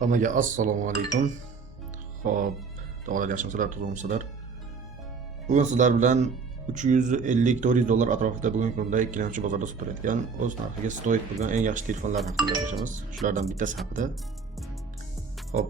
Hammaga assalomu alaykum. Xo'p, tog'lar yaxshimisizlar, to'g'rimisizlar? Bugun sizlar bilan 350-400 dollar atrofida bugungi kunda ikkilamchi bozorda sotilayotgan o'z narxiga stoik bo'lgan eng yaxshi telefonlar haqida gaplashamiz. Shulardan bittasi haqida. Xo'p,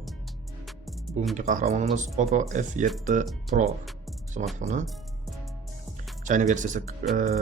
bugungi qahramonimiz Poco F7 Pro smartfoni. China versiyasi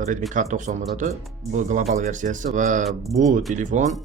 Redmi K90 bo'ladi. Bu global versiyasi va bu telefon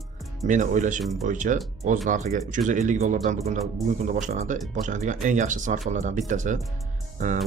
meni o'ylashim bo'yicha o'z narxiga 350 dollardan bugungi kunda boshlanadigan eng yaxshi smartfonlardan bittasi.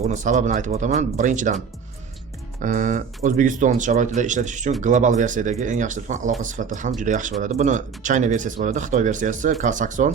Buni sababini aytib o'taman. Birinchidan, O'zbekiston sharoitida ishlatish uchun global versiyadagi eng yaxshi telefon aloqa sifati ham juda yaxshi bo'ladi. Buni China versiyasi bo'ladi, Xitoy versiyasi K90.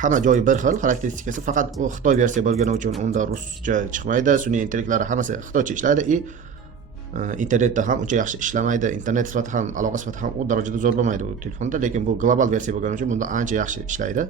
Hamma joyi bir xil, xarakteristikasi faqat u Xitoy versiya bo'lgani uchun unda ruscha chiqmaydi, sun'iy intelлекtlari hammasi xitoycha ishlaydi internetda ham uncha yaxshi ishlamaydi, internet sifati ham, aloqa sifati ham u darajada zo'r bo'lmaydi bu telefonda, lekin bu global versiya bo'lgani uchun bunda ancha yaxshi ishlaydi.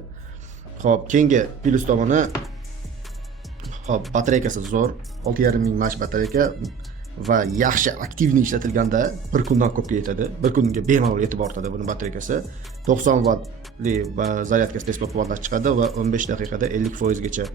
Xo'p, keyingi plus tomoni, xo'p, batareykasi zo'r, 6,5 ming mAh batareyka va yaxshi aktivni ishlatilganda bir kundan ko'pga yetadi. Bir kunga bemalol yetib ortadi buni batareykasi. 90 wattli va zaryadkasi tezkor quvvatlash chiqadi va 15 daqiqada 50% gacha,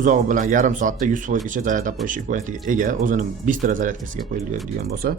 uzog'i bilan yarim soatda 100% gacha zaryadlab qo'yish imkoniyatiga ega. O'zining bistro zaryadkasiga qo'yilgan bo'lsa.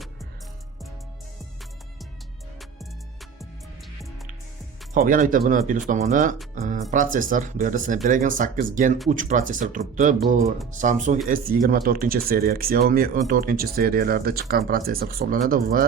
Xo'p, yana bitta buni plus tomoni, protsessor. Bu yerda Snapdragon 8 Gen 3 protsessor turibdi. Bu Samsung S24-seriya, Xiaomi 14-seriyalarda chiqqan protsessor hisoblanadi va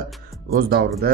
o'z davrida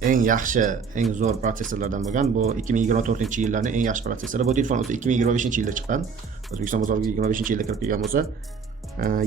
eng yaxshi, eng zo'r protsessorlardan bo'lgan. Bu 2024-yillarning eng yaxshi protsessori. Bu telefon o'zi 2025-yilda chiqqan. O'zbekiston bozoriga 25-yilda kirib kelgan bo'lsa,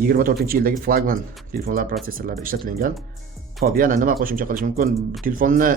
24-yildagi flagman telefonlar protsessorlari ishlatilgan. Xo'p, yana nima qo'shimcha qilish mumkin? Telefonni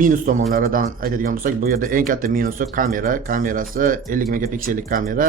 minus tomonlaridan aytadigan bo'lsak, bu yerda eng katta minusi kamera. Kamerasi 50 megapiksellik kamera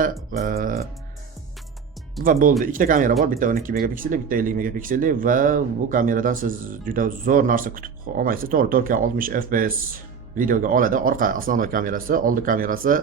va bo'ldi. Ikkita kamera bor, bitta 12 megapiksellik, bitta 50 megapiksellik va bu kameradan siz juda zo'r narsa kutib olmaysiz. To'g'ri, 4K 60 fps videoga oladi. Orqa asosiy kamerasi, oldi kamerasi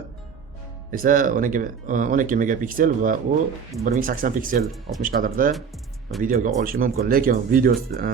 esa 12 megapiksel va u 1080 piksel 60 kadrda videoga olishi mumkin, lekin video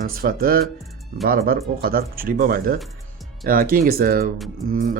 sifati baribir u qadar kuchli bo'lmaydi. Keyingisi,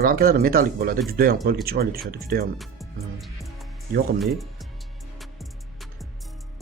ramkalari metallik bo'ladi, juda ham qo'lga chiroyli tushadi, juda ham yoqimli.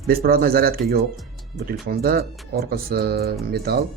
Bespirodnoy zaryadka yo'q bu telefonda, orqasi metal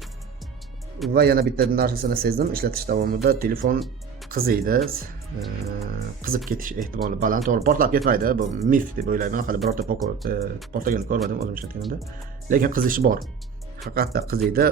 va yana bitta narsasini sezdim, ishlatish davomida telefon qiziydi, qizib ketish ehtimoli baland. To'g'ri, portlab ketmaydi, bu mif deb o'ylayman. Hali birorta Poco portlaganini ko'rmadim o'zim ishlatganimda, lekin qizishi bor. Haqiqatda qiziydi.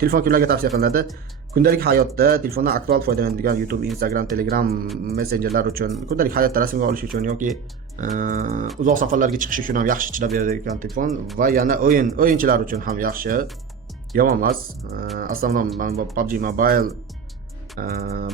Telefon kimlarga tavsiya qilinadi? Kundalik hayotda telefondan aktual foydalanadigan YouTube, Instagram, Telegram messenjerlar uchun, kundalik hayotda rasmga olish uchun yoki uzoq safarlarga chiqish uchun ham yaxshi chidab beradigan telefon va yana o'yinchilar uchun ham yaxshi, yomon emas. Asosan mana PUBG Mobile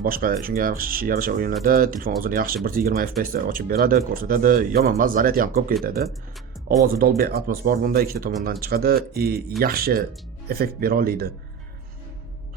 boshqa shunga yarasha o'yinlarda telefon o'zini yaxshi 120 fps ochib beradi, ko'rsatadi, yomon emas, zaryadi ham ko'p ketadi. Ovozi Dolby Atmos bor bunda, ikkita tomondan chiqadi, yaxshi effekt bera oladi.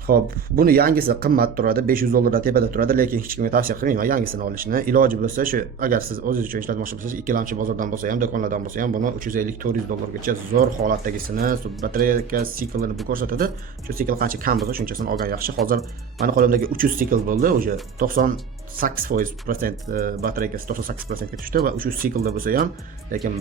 Xo'p, buni yangisi qimmat turadi, 500 dollardan tepada turadi, lekin hech kimga tavsiya qilmayman yangisini olishni. Iloji bo'lsa shu, agar siz o'zingiz uchun ishlatmoqchi bo'lsangiz, ikkilamchi bozordan bo'lsa ham, do'konlardan bo'lsa ham, buni 350-400 dollargacha zo'r holatdagisini, batareyka siklini bu ko'rsatadi. Shu sikl qancha kam bo'lsa, shunchasini olgan yaxshi. Hozir meni qo'limdagi 300 sikl bo'ldi, o'sha 98% batareykasi 98% ga tushdi va 300 siklda bo'lsa ham, lekin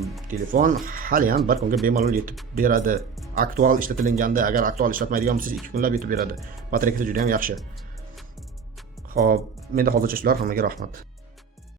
telefon hali ham bir kunga bemalol yetib beradi. Aktual ishlatilganda, agar aktual ishlatmaydigan bo'lsangiz 2 kunlab yetib beradi. Batareykasi juda ham yaxshi. Xo'p, menda hozircha shular, hammaga rahmat.